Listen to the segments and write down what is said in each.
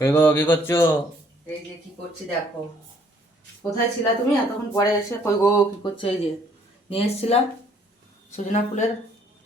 কই গো কি করছো? এই যে কি করছি দেখো। কোথায় ছিলা তুমি? এতক্ষণ পরে এসে কই গো কি করছো? এই যে নিয়ে এসেছিলাম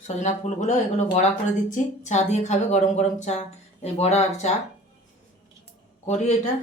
সজনা ফুলগুলো, এগুলো বড়া করে দিচ্ছি। চা দিয়ে খাবে, গরম গরম চা। এই বড়া আর চা করি এটা।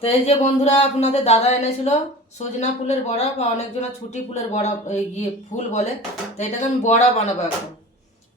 তো এই যে বন্ধুরা, আপনাদের দাদা এনেছিল সজনা ফুলের বড়া, বা অনেকজনা ছুটি ফুলের বড়া, এই গিয়ে ফুল বলে। তো এটাকে আমি বড়া বানাবো এখন।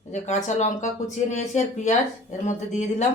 এই যে কাঁচা লঙ্কা কুচিয়ে নিয়েছি আর পেঁয়াজ এর মধ্যে দিয়ে দিলাম।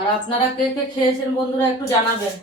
আর আপনারা কে কে খেয়েছেন বন্ধুরা একটু জানাবেন।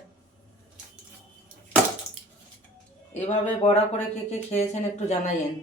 এভাবে বড়া করে কে কে খেয়েছেন একটু জানাইয়েন,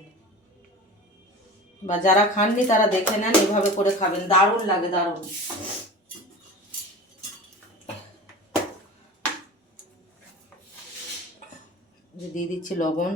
বা যারা খাননি তারা দেখে নেন, এভাবে করে খাবেন, দারুণ লাগে, দারুণ। দিয়ে দিচ্ছি লবণ।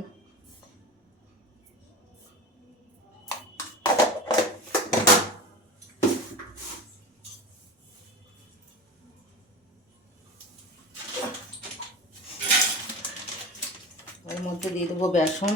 এর মধ্যে দিয়ে দেবো বেসন।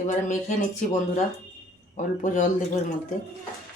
এবারে মেখে নিচ্ছি বন্ধুরা, অল্প জল দেবো এর মধ্যে।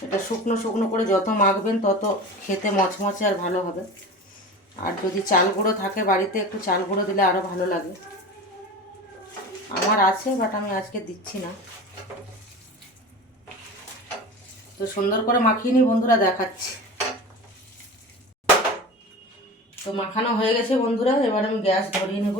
এটা শুকনো শুকনো করে যত মাখবেন তত খেতে মচমচে আর ভালো হবে। আর যদি চাল গুঁড়ো থাকে বাড়িতে, একটু চাল গুঁড়ো দিলে আরও ভালো লাগে। আমার আছে, বাট আমি আজকে দিচ্ছি না। তো সুন্দর করে মাখিয়ে নিই বন্ধুরা, দেখাচ্ছি। তো মাখানো হয়ে গেছে বন্ধুরা, এবার আমি গ্যাস ধরিয়ে নেব।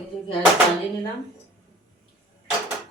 এই যে গ্যাস জ্বালিয়ে নিলাম,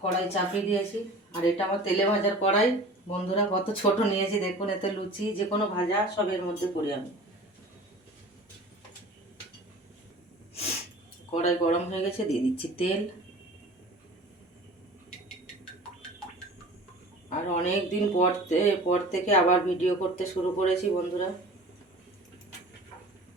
কড়াই চাপিয়ে দিয়েছি। আর এটা আমার তেলে ভাজার কড়াই বন্ধুরা, কত ছোট নিয়েছি দেখুন। এতে লুচি যে কোনো ভাজা সব এর মধ্যে করি আমি। কড়াই গরম হয়ে গেছে, দিয়ে দিচ্ছি তেল। আর অনেক দিন পর থেকে আবার ভিডিও করতে শুরু করেছি বন্ধুরা,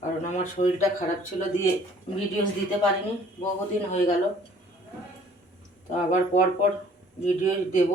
কারণ আমার শরীরটা খারাপ ছিল, দিয়ে ভিডিওস দিতে পারিনি, বহুদিন হয়ে গেল। তো আবার পর ভিডিও দেব।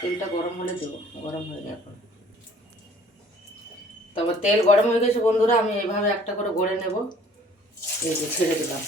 তেলটা গরম হলে দেবো, গরম হয়ে গেছে। তারপর তেল গরম হয়ে গেছে বন্ধুরা, আমি এইভাবে একটা করে গড়ে নেব। এই যে ছেড়ে দিলাম।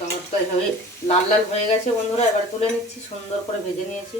টমেটোটা এভাবে লাল লাল হয়ে গেছে বন্ধুরা, এবার তুলে নিচ্ছি। সুন্দর করে ভেজে নিয়েছি,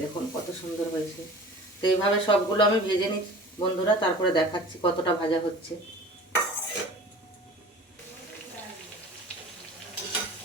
দেখুন কত সুন্দর হয়েছে। তো এইভাবে সবগুলো আমি ভেজে নিচ্ছি বন্ধুরা, তারপরে দেখাচ্ছি কতটা ভাজা হচ্ছে।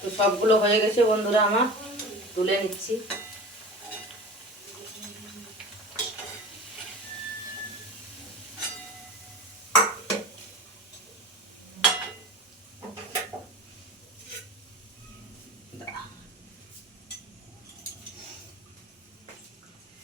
তো সবগুলো হয়ে গেছে বন্ধুরা, আমার তুলে নিচ্ছি।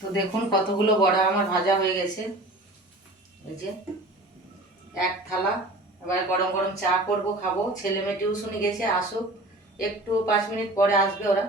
তো দেখুন কতগুলো বড়া আমার ভাজা হয়ে গেছে। এই যে এক থালা। এবার গরম গরম চা করব, খাবো। ছেলে মেয়ে টিউশনি গেছে, আসুক একটু 5 মিনিট পরে আসবে ওরা,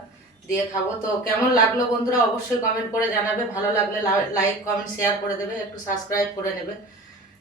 দিয়ে খাবো। তো কেমন লাগলো বন্ধুরা অবশ্যই কমেন্ট করে জানাবে। ভালো লাগলে লাইক কমেন্ট শেয়ার করে দেবে, একটু সাবস্ক্রাইব করে নেবে।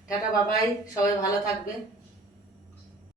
টাটা বাবাই, সবাই ভালো থাকবে।